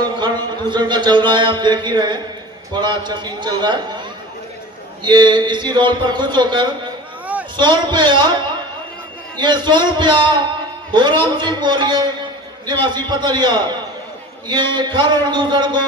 माहौल प्रदूषण का चल रहा है, आप देख ही रहे हैं, बड़ा अच्छा सीन चल रहा है। ये इसी रोल पर खुश होकर 100 रुपया, ये 100 रुपया होराम सिंह बोरिए निवासी पतरिया, ये खर और दूसर को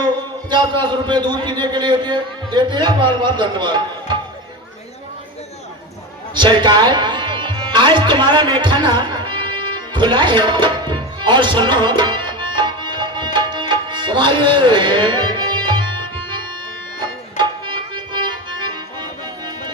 50 रुपए दूध पीने के लिए देते हैं। बार बार धन्यवाद। सरकार, आज तुम्हारा मैखाना खुला है और सुनो, सुनाइए।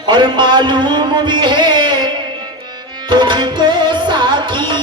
और मालूम भी है तुझको साखी,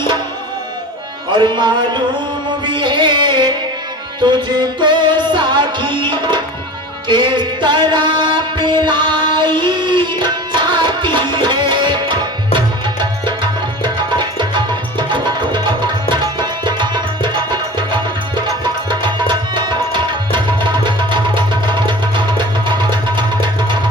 और मालूम भी है तुझको साखी, किस तरह पिलाई जाती है।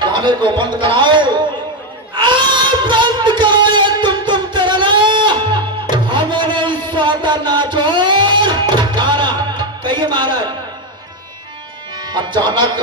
गाने को बंद कराओ। बंद करो ये तुम तरला, हमारे इस स्वादा नाचोर गाना कहिए महाराज। अचानक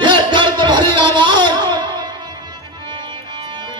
ये दर्द भरी आवाज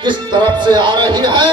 किस तरफ से आ रही है?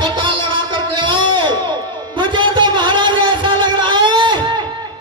पता लगा करके आओ। मुझे तो महाराज ऐसा लग रहा है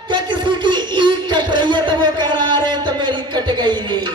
कि किसी की ईद कट रही है, तो वो कह रहा है तो मेरी कट गई नहीं।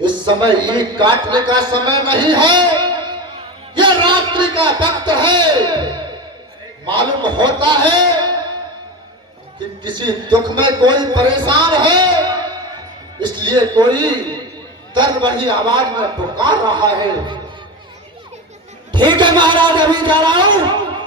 इस समय ईद काटने का समय नहीं है, यह रात्रि का वक्त है। मालूम होता है कि किसी दुख में कोई परेशान है, इसलिए कोई दर्द भरी आवाज में पुकार रहा है। ठीक है महाराज, अभी जा रहा हूँ,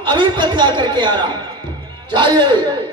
अभी पता करके आ रहा हूँ। जाइए।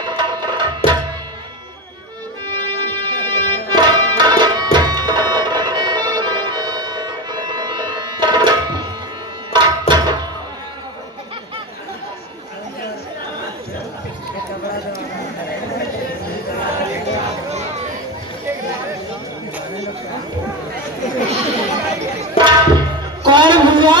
कौन हुआ?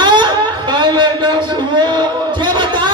ये बता,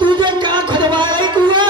तुझे क्या खुदवाया ही हुआ?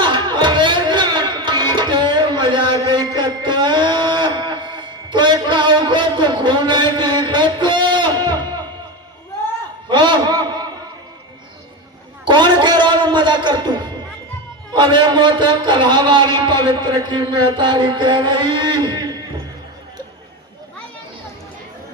मजा नहीं करता, कोई काम को तो खून नहीं करता। कौन कह रहा हूँ मजा कर तू? अरे वो तो कलहवारी पवित्र की मेहतारी कह रही।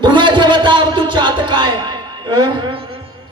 मुझे बता, अब तू चाहत का है?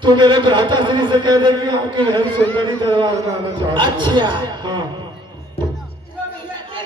तू मेरे भ्राता श्री से कह देगी आपकी बहन सुंदरी दरबार में आना चाहती है। अच्छा, हाँ।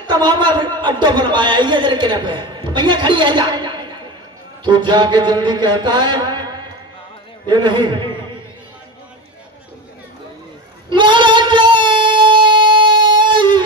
तमाम अड्डो बनवाया ये जरा के पे भैया खड़ी है जा। तू जाके जल्दी कहता है ये नहीं। महाराज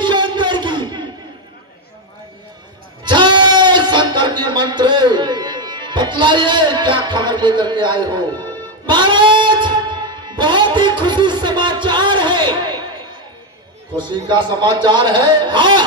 शंकर की जय शंकर की मंत्री, बतलाइए क्या खबर लेकर के आए हो? महाराज बहुत ही खुशी समाचार है। खुशी का समाचार है। हाँ,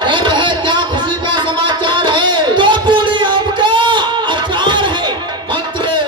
अरे वह क्या खुशी का समाचार है? तो पूरी आपका अचार है। मंत्री,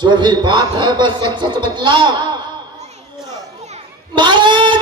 जो भी बात है बस सच सच बतला। महाराज,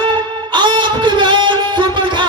आपकी बहन सुपर्णा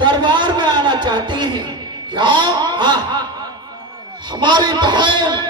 दरबार में आना चाहती है। क्या? हाँ, हमारी बहन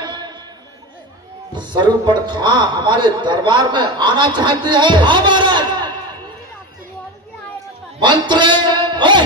सरूपण खां हमारे दरबार में आना चाहती है? हाँ महाराज। मंत्री, ओए,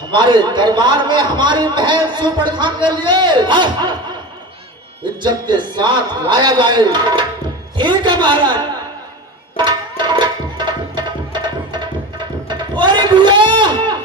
हमारे दरबार में हमारी बहन सुपड़ खां के लिए हाँ, इज्जत के साथ लाया जाए। ठीक है महाराज। अरे बुआ,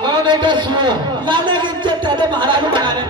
हाँ बेटा सुनो, लाला की इज्जत दे दे महाराज को बना ले।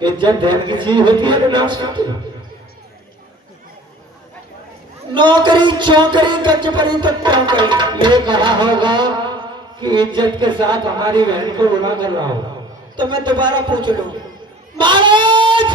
इज्जत ध्यान की चीज होती है तो नाश करती है। नौकरी चौकरी गजपरी तो चौकरी। ये कहा होगा कि इज्जत के साथ हमारी बहन को बुला कर रहा हो। तो मैं दोबारा पूछ लूं महाराज,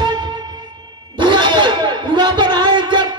बुरा पर आए इज्जत।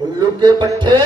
उल्लू के पट्टे,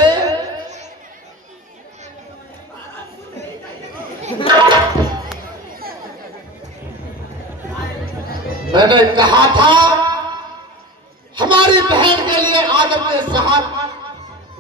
मैंने कहा था हमारी बहन के लिए आदर के साथ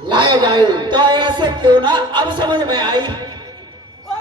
लाया जाए। तो ऐसे क्यों ना, अब समझ में आई। ओ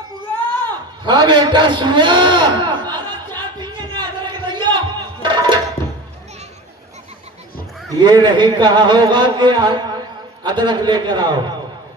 बुआ, हाँ बेटा सुनो, महाराज चाय पीने में आदर के भैया। ये नहीं कहा होगा कि अदरक लेकर आओ।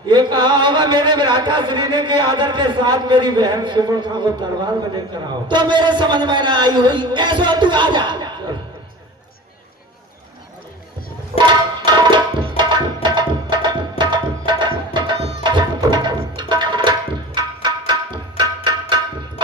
ये कहा होगा मेरे भ्राता श्री ने कि आदर के साथ मेरी बहन सुपर्णा को दरबार में लेकर आओ। तो मेरे समझ में ना आई हुई, ऐसा तू आ जा।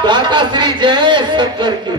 भ्राता श्री जय शंकर की।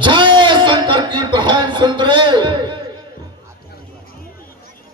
जय शंकर की बहन सुंदरी,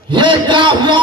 ये क्या हुआ?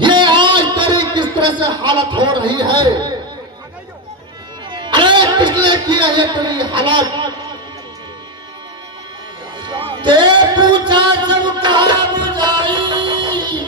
ये आज तेरी किस तरह से हालत हो रही है? अरे किसने किया ये तेरी हालत? ते पूछा सब कहा बुझाई,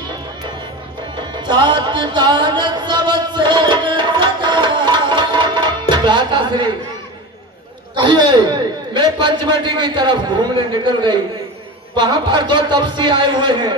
जात दान सबसे भ्राता श्री, कहिए। मैं पंचवटी की तरफ घूमने निकल गई। वहां पर दो तपसी आए हुए हैं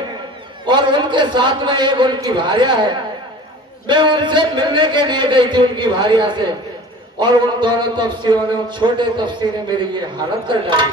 और उनके साथ में एक उनकी भार्या है। मैं उनसे मिलने के लिए गई थी उनकी भार्या से, और उन दोनों तपसियों ने, उन छोटे तपसी ने मेरी ये हालत कर डाली।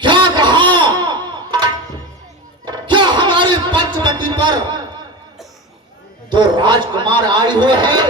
क्या कहा? क्या हमारी पंचवटी पर दो राजकुमार आए हुए हैं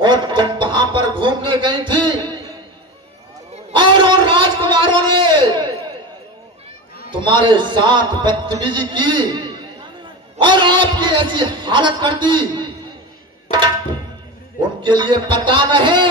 और तुम वहां पर घूमने गई थी और उन राजकुमारों ने तुम्हारे साथ बदतमीजी की और आपकी ऐसी हालत कर दी? उनके लिए पता नहीं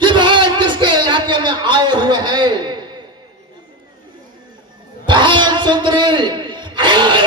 कि बहन किसके इलाके में आए हुए हैं। बहन सुंदरी,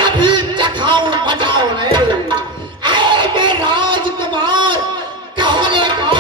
अभी चखाओ बजाओ नहीं। मैं राजकुमार कहने का,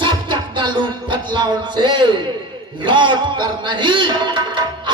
जब तक न लूट बदला उनसे लौट कर नहीं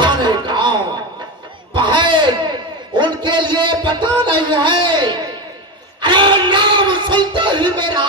आने का। बहन उनके लिए पता नहीं है। अरे नाम सुनते ही मेरा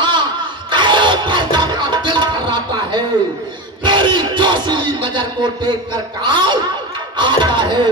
दिल कराता है। मेरी जोशीली नजर को देखकर काल आता है।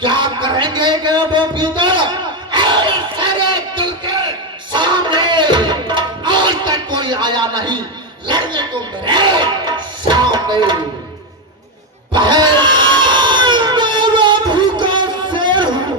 क्या करेंगे वो भीतर सारे दिल के सामने? आज तक कोई आया नहीं लड़ने को मेरे सामने। बहन भूखा शेर हूँ,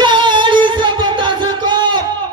गाड़ी से बतासे को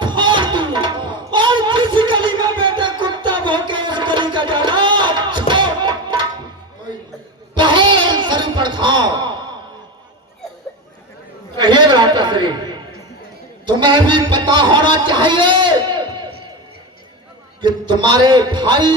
फोड़ दूं और जिस गली में बेटा कुत्ता भौंके उस गली का डाला छोड़। बहन सरूपण खां, कहिए भ्राता श्री। तुम्हें भी पता होना चाहिए कि तुम्हारे भाई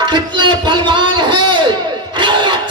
कितने बलवान हैं।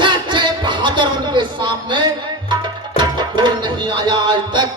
अच्छे बहादुर उनके सामने कोई नहीं आया आज तक।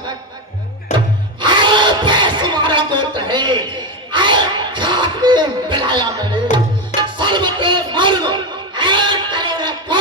बेशुमारा गोत्र है। खाक में मिलाया मैंने सर्वते मर्म, करोड़ों को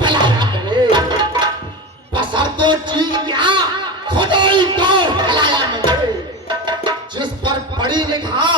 मिलाया मैंने बसंतो जी क्या खुदाई को मिलाया मैंने। जिस पर पड़ी निगाह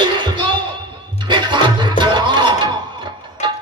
इसको बिठा कर छोड़ा,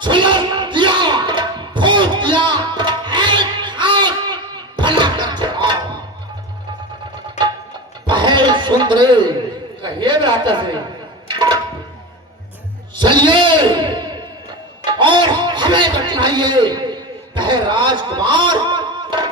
झुलस दिया, फूंक दिया, भला कर छोड़ा। पहल सुंदरी कहिए भ्राता श्री। चलिए और हमें बतलाइए वह राजकुमार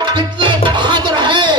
कितने बहादुर है।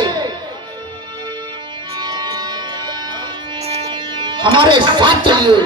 हमारे साथ चलिए।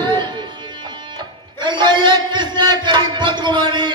ये किसने करी बदगुमानी?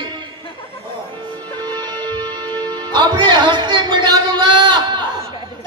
अपनी हस्ती मिटा दूंगा।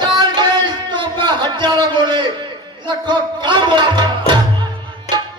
डाल के इस तोप में हजारों गोले, लाखों काम बोला।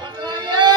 बतलाइए।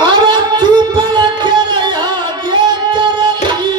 अरे चुप रखे रे आगे करली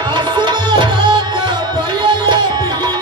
आसमान का बयले बिजली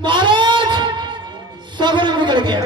महाराज सबर बिगड़ गया।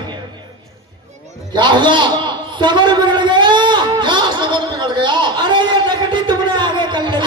क्या हुआ? सबर बिगड़ गया। क्या सबक बिगड़ गया? अरे ये नकटी तुमने आगे कर ली।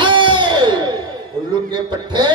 उल्लू के पट्टे,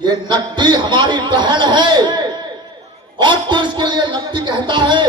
ये नट्टी हमारी बहन है और तू इसके लिए नट्टी कहता है।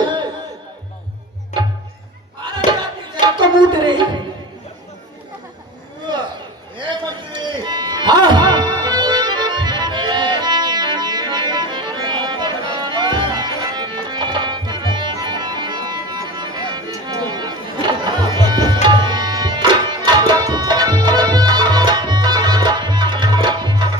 कबूत रही। ये मंत्री, हाँ हाँ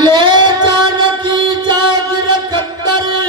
ले जानकी जागिर कत्तरी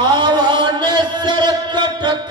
आवाने सर कटक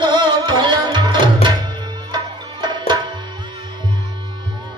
भयंकर।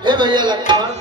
हे भैया लक्ष्मण,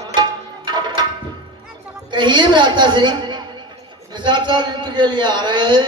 कहिए भ्राता श्री। निशाचर युद्ध के लिए आ रहे हैं।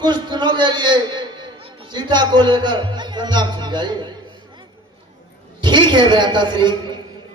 कुछ दिनों के लिए सीता को लेकर गंगा चल जाइए। ठीक है भ्राता श्री,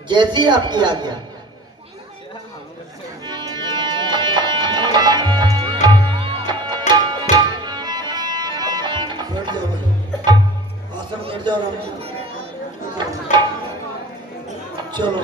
जैसी आपकी आज्ञा। आसन कर जाओ राम जी। चलो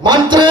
मंत्री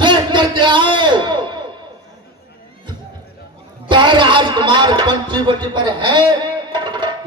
देख करके आओ वह राजकुमार पंचवटी पर है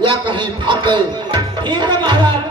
या कहीं भाग गए। ठीक है महाराज।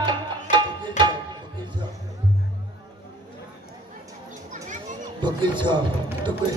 वकील साहब तो कोई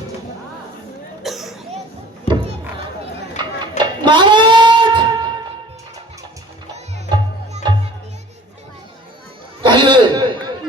महाराज कहिए।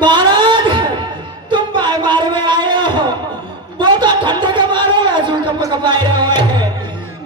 महाराज तुम बार में आए हो, वो तो ठंडे के मारे वैसे कपाए रहे हैं।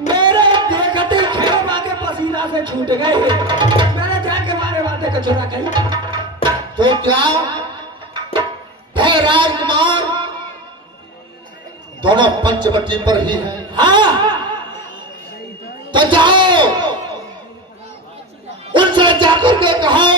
मेरे देखते ही खेल आगे पसीना से छूट गए। मैंने जाके मारे बातें कचरा कही। तो क्या है राजकुमार दोनों पंचवटी पर ही है? हाँ तो जाओ उनसे जाकर के कहो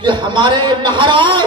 कि हमारे महाराज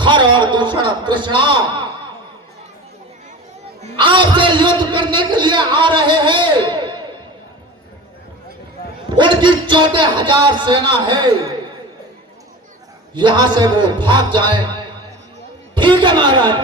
खर और दूषण कृष्णा आपसे युद्ध करने के लिए आ रहे हैं। उनकी 14,000 सेना है, यहां से वो भाग जाएं। ठीक है महाराज।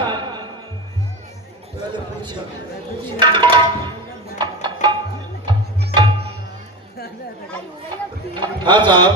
हाँ साहब,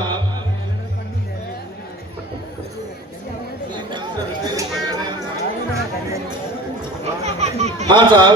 हाँ साहब,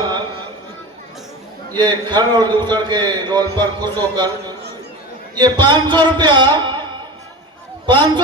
ये खर और दूसर के रोल पर खुश होकर ये 500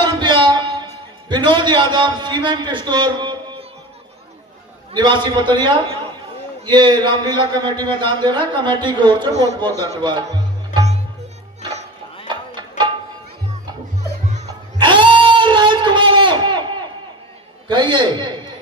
रुपया विनोद यादव सीमेंट स्टोर निवासी पतरिया ये रामलीला कमेटी में दान दे रहा है। कमेटी की ओर से बहुत बहुत धन्यवाद। कहिए।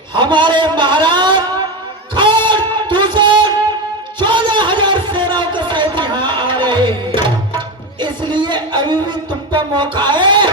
हमारे महाराज खान दूसर 14,000 सेनाओं के सहित यहाँ आ रहे हैं, इसलिए अभी भी तुम पे मौका है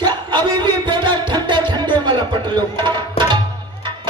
कि अभी भी बेटा ठंडे ठंडे में लपट लो।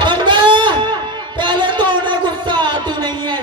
वरना पहले तो उन्हें गुस्सा आती नहीं है,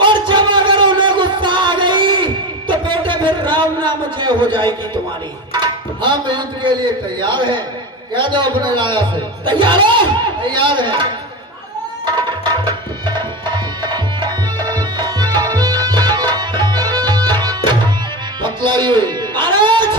और जब अगर उन्हें गुस्सा आ गई तो बेटे फिर राम नाम जय हो जाएगी तुम्हारी। हम युद्ध के लिए तैयार हैं। कह दो अपने राजा से। तैयार है? तैयार है। बतलाइए। महाराज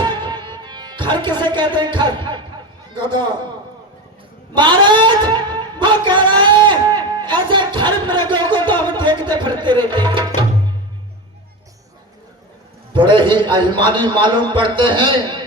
घर किसे कहते हैं? घर गधा। महाराज वो कह रहा है ऐसे घर मृगों को तो हम देखते फिरते रहते हैं। बड़े ही अभिमानी मालूम पड़ते हैं।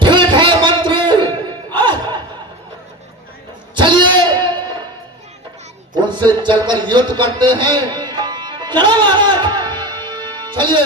ठीक है मंत्री, चलिए उनसे चलकर युद्ध करते हैं। चलो महाराज चलिए।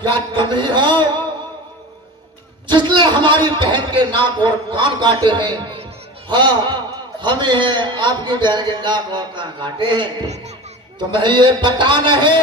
क्या तुम ही हो जिसने हमारी बहन के नाक और कान काटे हैं? हाँ, हम ही हैं, आपकी बहन के नाक और कान काटे हैं। तुम्हें ये पता नहीं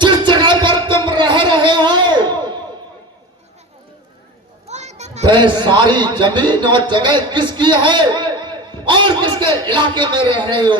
जिस जगह पर तुम रह रहे हो वह सारी जमीन और जगह किसकी है और किसके इलाके में रह रहे हो?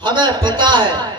हमें पता है।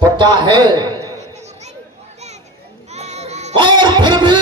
पता है और फिर भी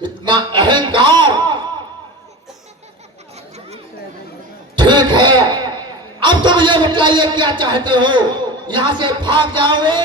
इतना अहंकार। ठीक है, अब तुम ये बतलाइए क्या चाहते हो? यहाँ से भाग जाओगे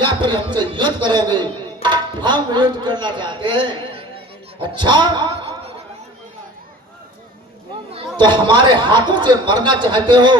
या फिर हमसे युद्ध करोगे? हम युद्ध करना चाहते हैं। अच्छा, तो हमारे हाथों से मरना चाहते हो?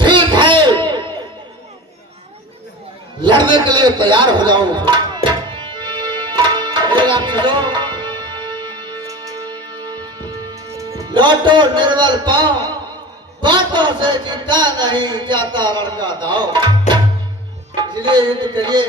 ठीक है, लड़ने के लिए तैयार हो जाओ। लौटो निर्बल पांव, बातों से जीता नहीं जाता लड़का दाव। इसलिए युद्ध करिए।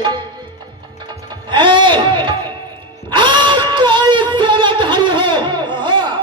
आज कोई सेनाधारी हो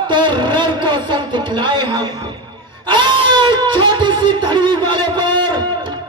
तो रण को सर दिखलाए हम। आज छोटी सी धरती वाले पर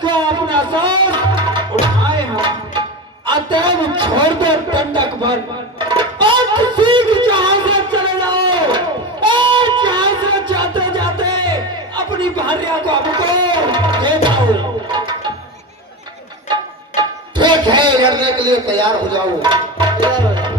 क्या अपना सांस उठाए हम। अतएव छोड़ दो दंडक भर और किसी की जहां से चले जाओ, और जहां से जाते जाते अपनी भार्या को हमको दे जाओ। ठीक है, लड़ने के लिए तैयार हो जाओ। तैयार हो जाओ।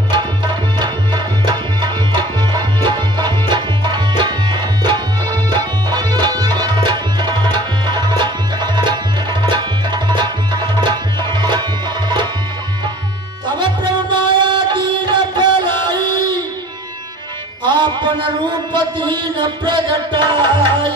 आपन रूप दीन प्रगटाई।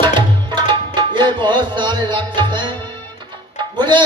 ये बहुत सारे राक्षस हैं, मुझे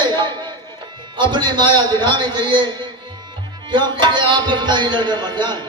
अपनी माया दिखानी चाहिए, क्योंकि ये आपस में ही लड़कर मर जाए।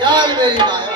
चल मेरी माया।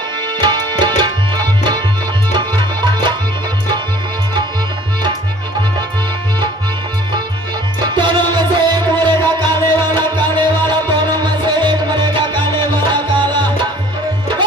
दोनों में से एक मरेगा काले वाला, काले वाला दोनों में से एक मरेगा काले वाला, काला।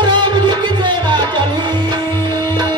राम जी की सेना चली,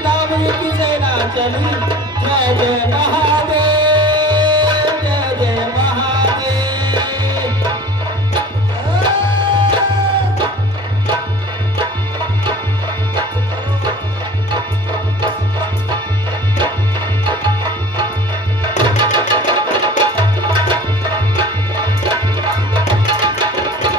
राम जी की सेना चली। जय जय महादेव, जय जय महादेव।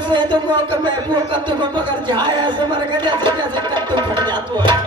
से तुमको कमे वो कब तुमको पकड़ जाए ऐसे मर के जैसे जैसे कब तुम फट जातो है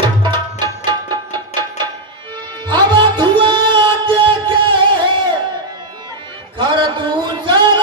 अब धुआं देखे घर दूसर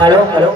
हेलो हेलो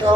तो